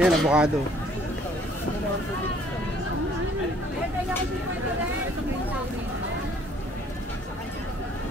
Yan, avocado.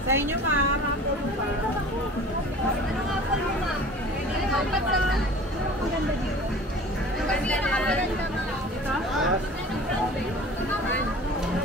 Sa inyo, ma'am.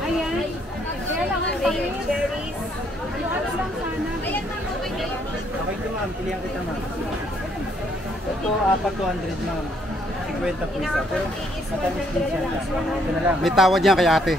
Ayan. Kaya lang ang cherries. Ano lang sana. Okay ito ma'am, pilihan kita ma'am. Ito, 400 ma'am. 50 po isa. Pero matamis din siya. Ito na lang. May tawad niya kay ate.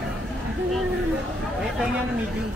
Ay, tayo nga na medium.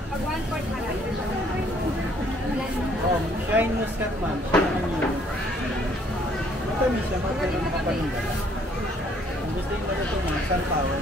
Oh, shine muscat ma'am. Siya naman yun. Matamis siya, pero makapalinda. Kung gusto yung mga ito ma'am, sunflower.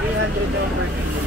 300 daw per kilo.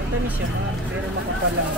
Matamis siya ma'am, pero makapalang.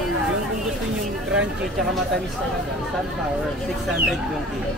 Yung kung gusto nyo yung crunchy tsaka matamis talaga, sunflower, 600 yung kilo.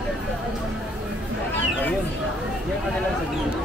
Ayun, yan ka na lang sa gilid.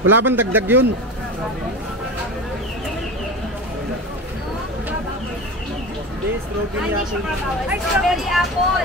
Wala bang dagdag yun? Hindi, strawberry apple. Ay, strawberry apple.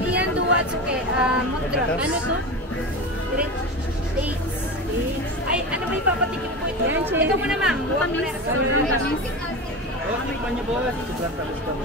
Iyan duwa tsuke. Motra. Ano to? Dates. Ay, ano ba ipapatikin po ito? Ito muna ma'am. Tamis. Oh, tikman niyo boss. Sobrang tamis ka mo.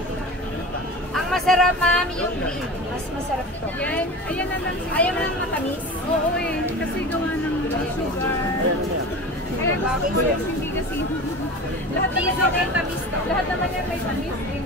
Ang masarap ma'am yung green. Mas masarap ito. Yan. Ayan na lang. Ayaw mo lang matamis? Oo eh. Kasi gawa ng sugar. Kaya gusto ko yung hindi kasi. Lahat naman yan may tamis. Lahat naman yan may tamis eh.